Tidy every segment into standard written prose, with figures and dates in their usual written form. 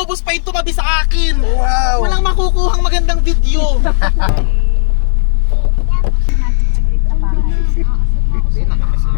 Ubus pa yung tumabi sa akin. Wow! Walang makukuhang magandang video.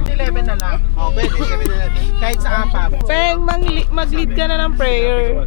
11 na lang. Oh, pwede. 7-11. Kahit sa apat. Peng, mag-lead ka na ng prayer.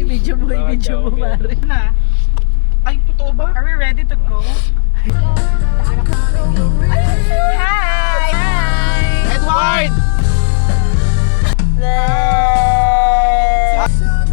I-video mo, Mari. Na. Ay, totoo ba? Are we ready to go? Hi! Edward!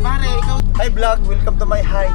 Mare, ikaw. Hi vlog, welcome to my high.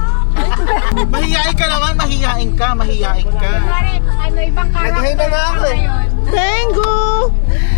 Mahihain ka naman, mahihain ka. Ano, ibang Nag-hi na nga ako eh. Tengu!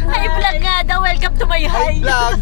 Hi vlog nga daw, welcome to my Hi high. vlog,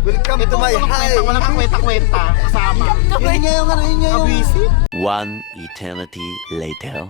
welcome to my high. Walang kakwenta-kwenta kasama. Yun nga yung yun nga yung. Abwisit. One eternity later.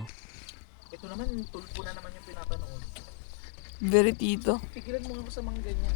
Ito naman, tulpo na naman yung pinapanood. Very tito. Pigilan mo ako sa mga ganyan.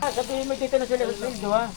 Sabihin mo dito na sila sa ha?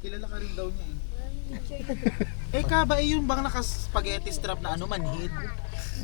Kilala ka rin daw niya eh. Eh kaba eh yung bang naka-spaghetti strap na ano manhid?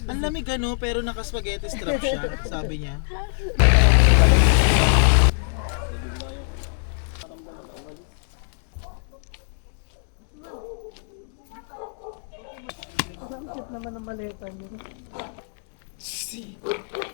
Ang lamig ano pero naka-spaghetti strap siya, sabi niya.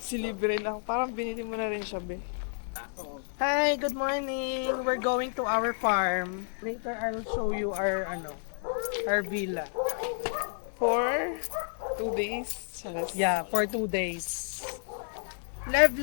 Si libre lang. Parang binili mo na rin siya, be. Hi, good morning. We're going to our farm. Later I'll show you our our villa. For 2 days. Charas. Yeah, for 2 days. Lev,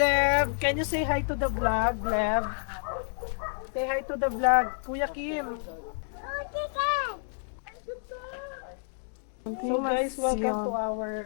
can you say hi to the vlog, Lev? Say hi to the vlog, Kuya Kim. So guys, welcome to our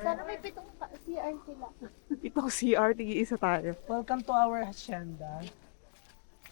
Itong CR, tigi-isa tayo. welcome to our hacienda.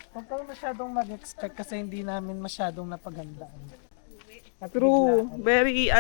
Huwag kayo masyadong mag-expect kasi hindi namin masyadong napagandaan. At True. biglaan. Very,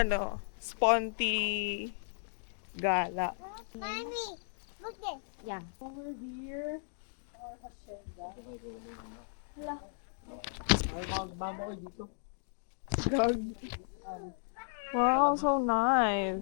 sponty gala. Over here, our hacienda. Ay, magbama ko dito. Gag. Wow, so nice.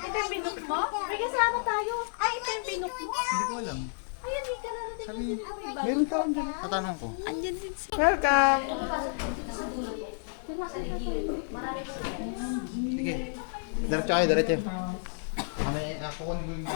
Ito yung binok mo? May kasama tayo. Ay, ito yung binok mo. Hindi ko alam. Ay, hindi ka na natin. Meron taon dyan. Tatanong ko. Welcome. Sige. Diretso kayo, diretso. Kami, kukunin ko yung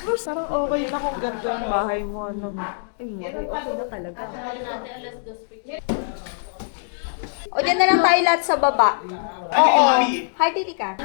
Parang okay na kung ganito ang bahay mo, ano. Okay na talaga. O, dyan na lang tayo lahat sa baba. Oo. Hi, Titi ka.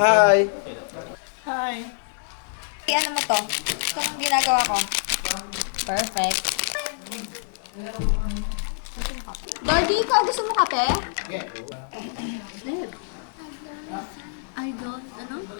Hi. Hi. Ano mo to? Ito ang ginagawa ko. Perfect. Gordy, ikaw gusto mo kape? I don't,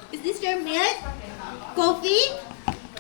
Is this your milk? Coffee?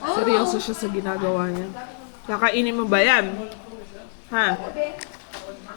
Oh. Seryoso siya sa ginagawa niya. Kakainin mo ba yan? Ha?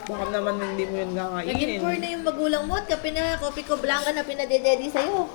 Baka naman hindi mo yun kakainin. Naging poor na yung magulang mo at kape na, kopi ko blanca na pinadededi sa'yo.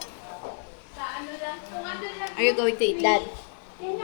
Are you going to eat that?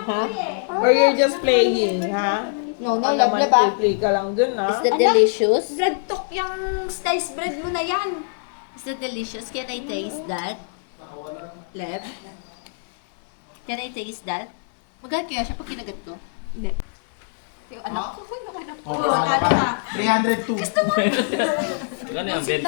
Ha? Or you're just playing, ha? No, Baka naman play ka lang dun, ha? Is that delicious? Bread talk yung sliced bread mo na yan. Is that delicious? Can I taste that? Lev? Can I taste that? Magalit kaya siya pag kinagat ko? Hindi. Yung anak ko, yung anak ko. Oh, 302. Ano yan, 20?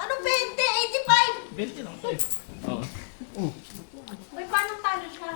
Anong 20? 85? 20 lang. Oo. Uy, paano talo siya?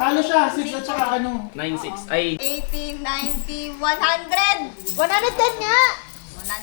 Talo siya, 6 at saka ano. 9-6. Ay, 80, 90, 100! 110 nga!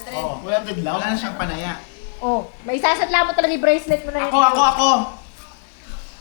100. Oh, 100 lang. Wala na siyang panaya. Oh, may isasadla mo talaga yung bracelet mo na yun. Ako.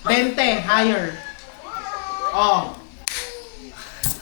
20, higher. Oh.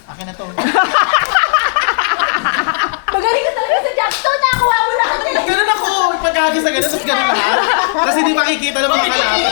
Akin na to. Magaling ka talaga sa Jackson! Nakakuha mo na kasi! Ganun ako. Pagkagis na ganun, tapos ganun lahat. Tapos hindi makikita ng mga kalapit.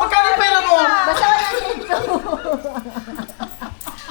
Magkano yung pera mo? Basta wala dito.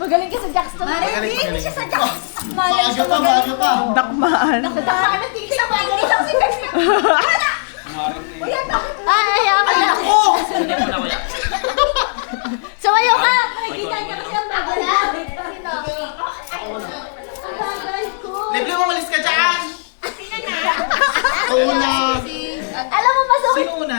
Magaling ka sa Jackson. Magaling. siya sa Jackson. Maaga pa. Dakmaan. Nakadaan na tingin sa hindi lang si Kasi. Ay, ayaw mo na. Ako! hindi mo na kuya.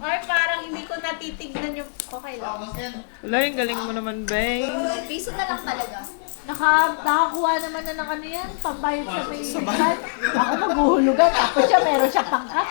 Or parang hindi ko natitignan yung... Okay lang. Wala, yung galing mo naman, Bay. Piso na lang talaga. Nakakuha naman na ng ano yan, pambayad siya may ilan. Ako maghuhulugan, tapos siya meron siya pangkat.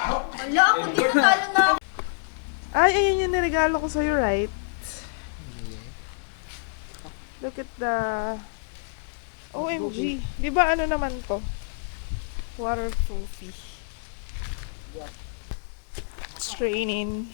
Wala, ako din natalo na. Ay, ayun yung niregalo ko sa'yo, right? Look at the... OMG. Di ba ano naman to? Waterproofy. It's raining.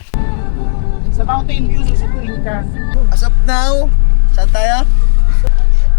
Sa Mountain View, susukuin ka. As of now, saan tayo?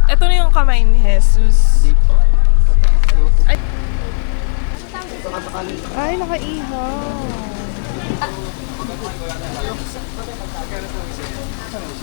Ito na yung kamay ni Jesus. Ay, ay nakaihaw.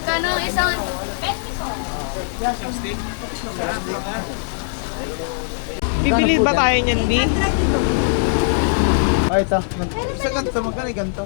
Kano isang... Bibili ba tayo niyan, B? Ay, ito. Sa ganito, magkano yung ganito?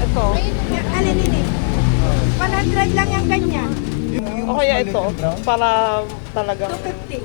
Ito. Alin ini? 100 lang yung ganyan. O kaya ito. Para talagang... 50.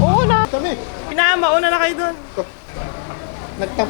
Oo na. Kami. Mauna na kayo doon. Nagtap.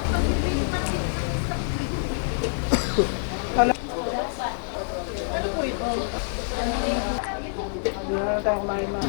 Hindi na tayo kumain na.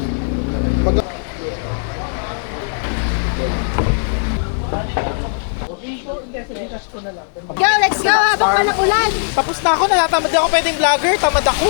Go, let's go! Habang walang ulan! Tapos na ako, natatamad ako pwedeng vlogger, tamad ako.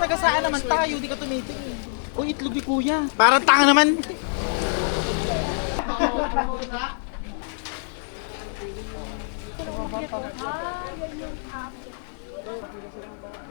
Tagasaan naman tayo, di ka tumiting. Uy, itlog ni kuya. Parang tanga naman.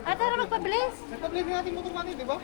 Ah, tara magpabilis. Nagpa-play natin motor natin, di ba?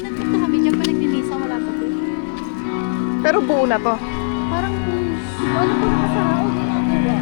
Nandito kami dyan pa naglilisa, wala pa din. Pero buo na to. Parang, ano po nakasara o ginagawa?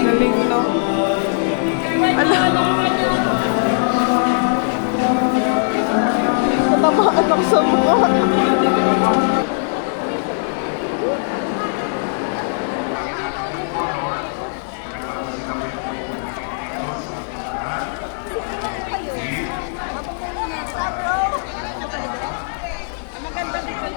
Galing, no? Ala. Natamaan ako sa mukha.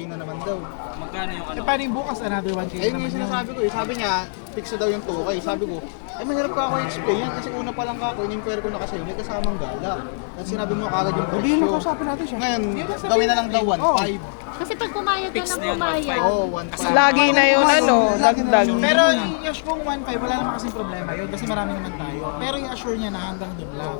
Na naman daw. Magkano yung Eh, paano yung bukas? Another 1K Ayun naman yung sinasabi ko eh. Sabi niya, fix na daw yung 2K. Sabi ko, mahirap ka ako explain yan kasi una pa lang ka ako, in-inquire ko na kasi may kasamang gala. At sinabi mo kagad yung presyo. Hindi na kausapin natin siya. Ngayon, gawin na lang daw 1.5. Kasi pag pumayag ka ng pumayag, Oo, 1.5. Lagi na yun, ano, dagdag. Pero i-assure kong 1.5, wala naman kasing problema yun kasi marami naman tayo. Pero i-assure niya na hanggang doon lang.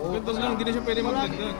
Gantos lang, hindi na siya pwede magdagdag.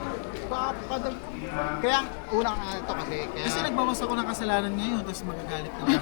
Kaya, una ka ito kasi. Kasi nagbawas ako ng kasalanan ngayon, tapos magagalit na lang.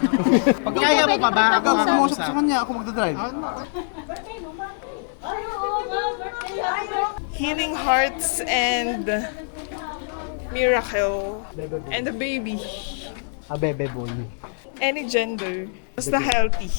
Pag kaya mo pa ba, ako kakausap. kanya, ako magdadrive. Healing Hearts and Miracle and the baby. Bebe boy. Any gender. Basta healthy.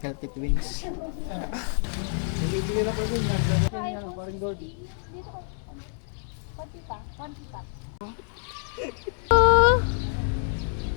Healthy twins.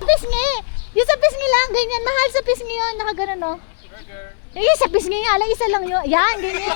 Pisngi! Yung sa pisngi lang, ganyan. Mahal sa pisngi yun. Nakaganon, no? Eh, sa pisngi nga lang, isa lang yun. Yan, ganyan.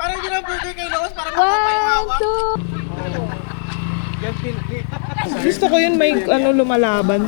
Parang yun ang burger kay Lois, parang nakapaywawa. 1, 2. Gusto ko yun may lumalaban.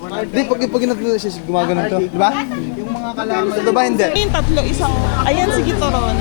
Hindi, pag ginagawa siya, gumagano to. Di ba? Yung mga kalaman. Ito ba hindi? Ano yung tatlo? Isang... Ayan, sige, Toron.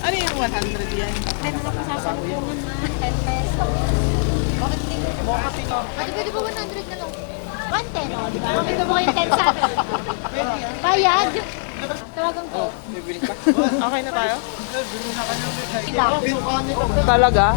Ano yung 100 yan? Ate, pwede ba 100 na lang? 110, oh, di ba? Pwede mo yung 10 sa akin. Bayad. Tawagan ko. Okay na tayo? Talaga?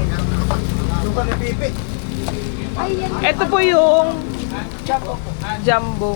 Ito po yung jumbo.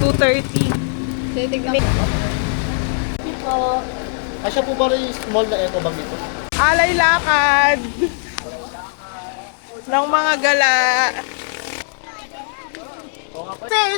230. Asya po ba rin yung small na eco bag dito? Alay lakad ng mga gala.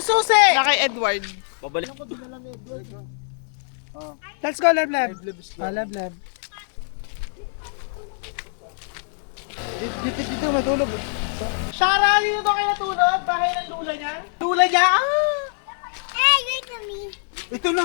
Susi! Na kay Edward. Let's go, Lev Lev. Lev Lev. Dito, matulog. Shara, dito to kayo natulog? Bahay ng lula niya? Lula niya? Ito na.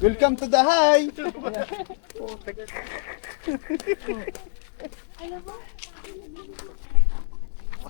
Welcome to the high.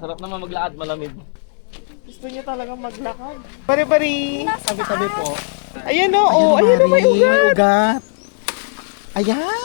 Sarap naman maglakad, malamig. Gusto niya talaga maglakad. Pare-pare. Tabi-tabi po. Ayan o. Oh, ayan o, may ugat. ugat. Ayan!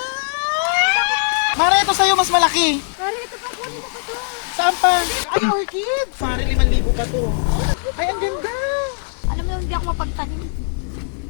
Mara, ito sa'yo mas malaki. Sorry, ito pa, kunin ko pa to. Saan pa? Ay, orchid! Mara, 5,000 pa to. Ay, ang ganda! Alam mo, hindi ako mapagtanim.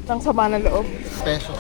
Nang sama ng loob. Peso.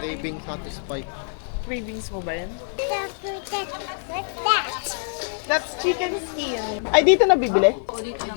Craving satisfied. Cravings mo ba yan? That's chicken skin. Ay, dito na bibili?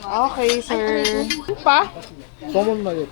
Okay, sir. Pa? Common maliit.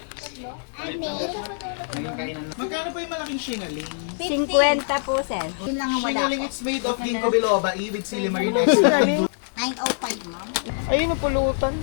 Magkano po yung malaking shingaling? 50 po, sir. Yun lang ang Shingaling, it's made of ginkgo biloba with silymarin extra. Galing. 905, ma'am. Ayun, napulutan.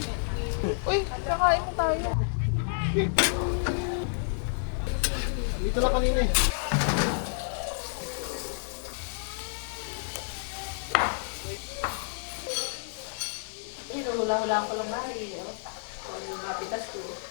Uy, kakain mo tayo. Dito lang kanina eh.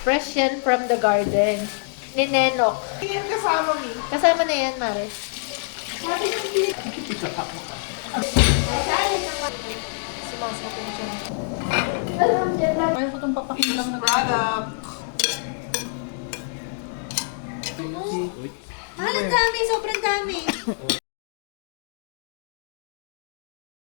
Fresh yan from the garden. Ni Nenok. Yan kasama mi. Kasama na yan, Mare. Ayaw ko itong papakilang na Product. Mahal, ang dami. Sobrang dami.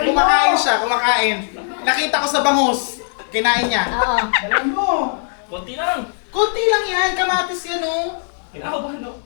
Kumakain siya, kumakain. Nakita ko sa bangus. Kinain niya. Oo. Alam mo. Konti lang. Kunti lang yan, kamatis yan oh. Kinakabahan ako.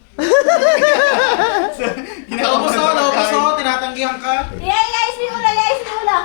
Naubos ako, tinatanggihan ka. Yais ni Ula, yais ni Ula.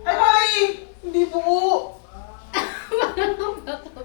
Ay, Mari! Hindi buo.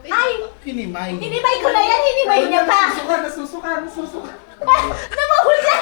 Ay, Hinimay. hinimay ko na yan, hinimay niya pa. Nasusuka. Namahulya.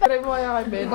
Try mo kaya kay Ben.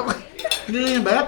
Hindi na yan, Bep?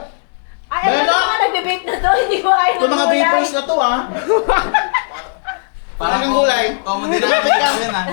Ay, alam mo mga nagbe-vape na to, hindi ko kaya Ito mga vapors na to ah. Parang ang gulay. Common din namin yan ah.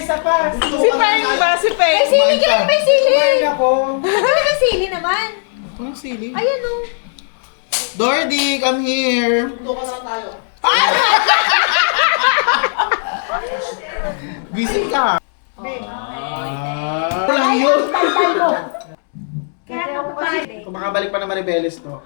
Isa pa. Si Peng ba? Si Peng. May sili, kailan may sili? Ako. Ano may sili naman? Parang sili. Ayan o. Dordy, come here. Visit ka. Lang yun. Tay mo. Kaya ako pa. Kung makabalik pa na Maribeles to.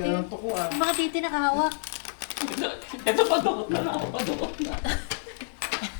Pero tukuan. Mga titi nakahawak. Ito padukot na ako, padukot na.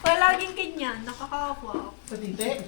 Palaging ganyan, nakakawa. Sa tinte.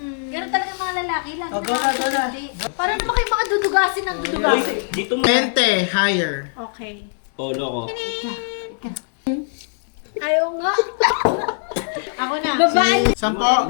Ganun talaga mga lalaki lang. Oh, go na. Para naman kayo mga dudugasin ng dudugasin. Dito mo. 20, higher. Okay. Polo ko. Ayaw nga. Ako na. Babae. 10.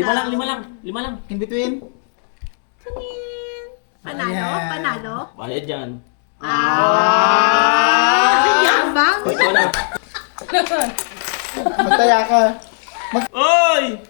Lima lang. In between. Panalo? Bayad dyan. Yabang. Ikaw na. Magtaya ka. Oy!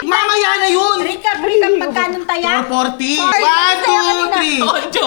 Mamaya na yun! Recap, magkanong taya? 440! 1, 2, 3! Ocho!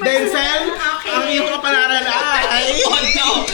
Denzel, ang iyong kapalaran ay... Ocho!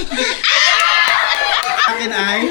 Akin ay...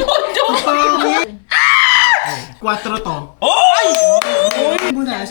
4 to. Oy!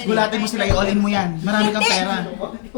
Gulatin mo sila, i-all in mo yan. Marami kang pera.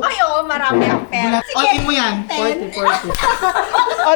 Ay, oo, marami ang pera. All in mo yan. 40.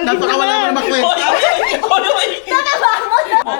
Napakawala mo na makwenta. Oy!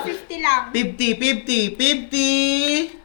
50 lang. 50, 50, 50!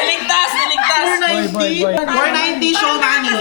Niligtas! Niligtas! 490 show money.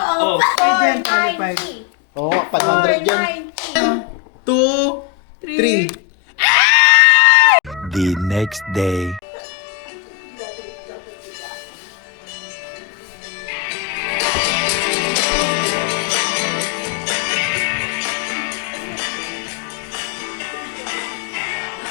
Oh. 490. Oo, 500 yan. 2, 3. The next day.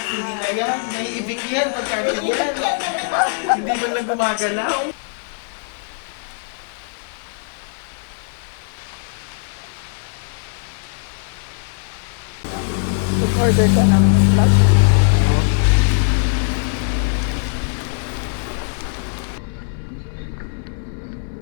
Hindi na yan. Naiibig yan pagkakita yan. Hindi man lang gumagalaw. Order ka ng flash.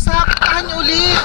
Saktahan niyo ulit!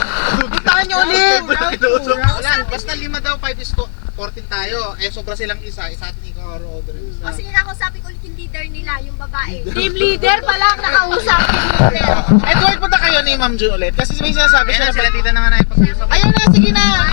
Puntahan niyo ulit! Wala, basta 5 daw, 5 is to 14 tayo. Eh, sobra silang isa ating ikaw-order yung isa. O sige na, kausapin ko ulit yung leader nila, yung babae. Team leader pa lang nakausap. Team leader. Edward, punta kayo ni Ma'am June ulit. Kasi may sinasabi siya na Sila tita na nga na ipag-usap. Ayan na, sige na!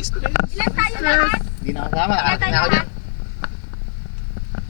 9, 10. Ilan tayo lahat? Hindi na kasama, Ilan nakarating tayo na ako dyan. lahat?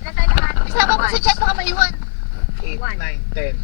Ilan tayo lahat? Isama mo sa chat baka maiwan. 8, 9, 10.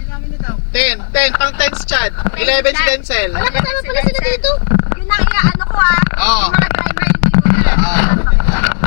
10, pang 10 si Chad. 11 si Denzel. Wala kasama pala sila dito. Yun ang iaano ko ah. Oo. Yung mga driver hindi ko na.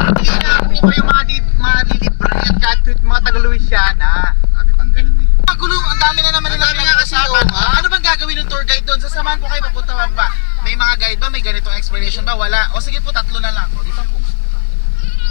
Hindi na ako yung mga libre at kahit mga taga-Louisiana. Sabi pang ganun eh. Magulong, ang dami na naman nila pinag-uusapan. Ano bang gagawin ng tour guide doon? Sasamahan po kayo papunta ba? May mga guide ba? May ganitong explanation ba? Wala. O sige po, 3 na lang. O, di pa po.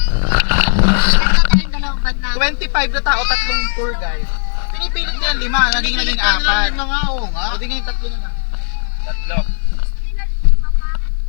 Ito tayong dalawang band na. 25 na tao, 3 tour guide. Pinipilit niyan 5, naging 4. Mga oo nga. O di ngayon 3 na lang. Tatlo.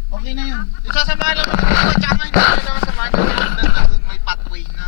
Okay na yun. Isasamahan lang mo ito, tsaka nga hindi nila kasamahan yung may pathway na.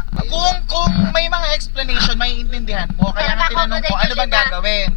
Kung may mga explanation, may intindihan mo. Kaya nga tinanong ko, ano bang gagawin?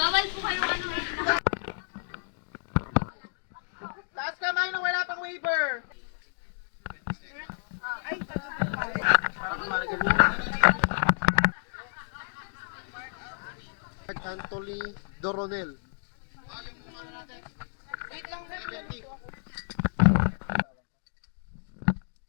Bawal po kayo ano. Taas kamay na wala pang waiver. Anthony Doronel.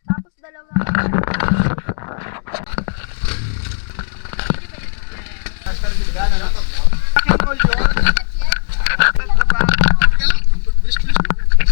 Tapos dalawa.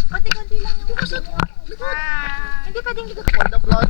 Konti-konti lang yung hindi pwedeng likod. For the blood.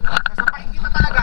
Kasapain kita talaga.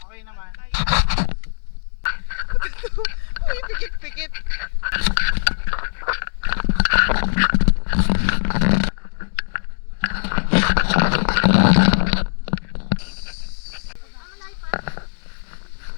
Okay naman. Uy, pikit-pikit.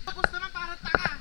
Tapos naman para tanga.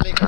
Play ka.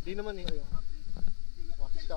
Hindi naman eh. Watch ka.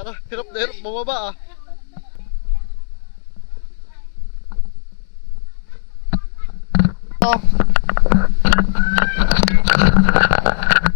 Ano, hirap na hirap bumaba ah.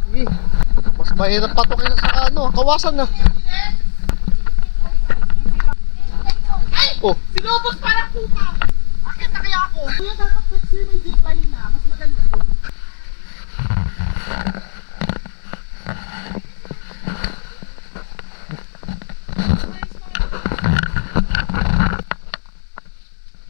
Sige. Mas mahirap pa to kaysa sa ano, kawasan na. Oh, Sinubos para pupa. Akit na kaya ako. Kuya, dapat kasi may zipline na. Mas maganda doon.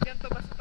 Ganito basta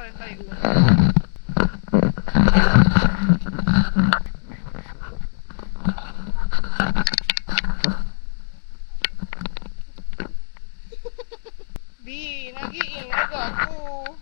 Di, nag-iingay ako.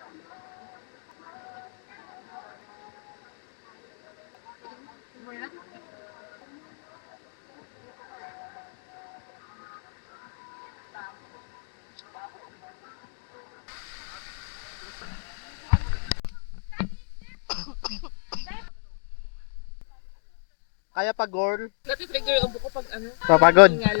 Kaya pa, girl. Natitrigger yung buko pag ano. Papagod. Tingal.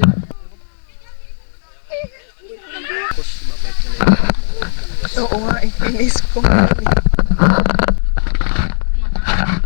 Oo nga eh. Inis ko nga eh.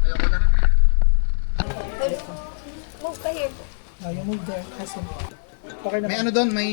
Ayoko na. Ayaw mo there kasi. May ano doon, may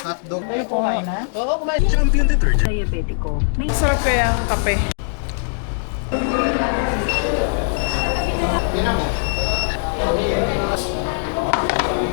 hotdog. Kumain na? Masarap kaya ang kape.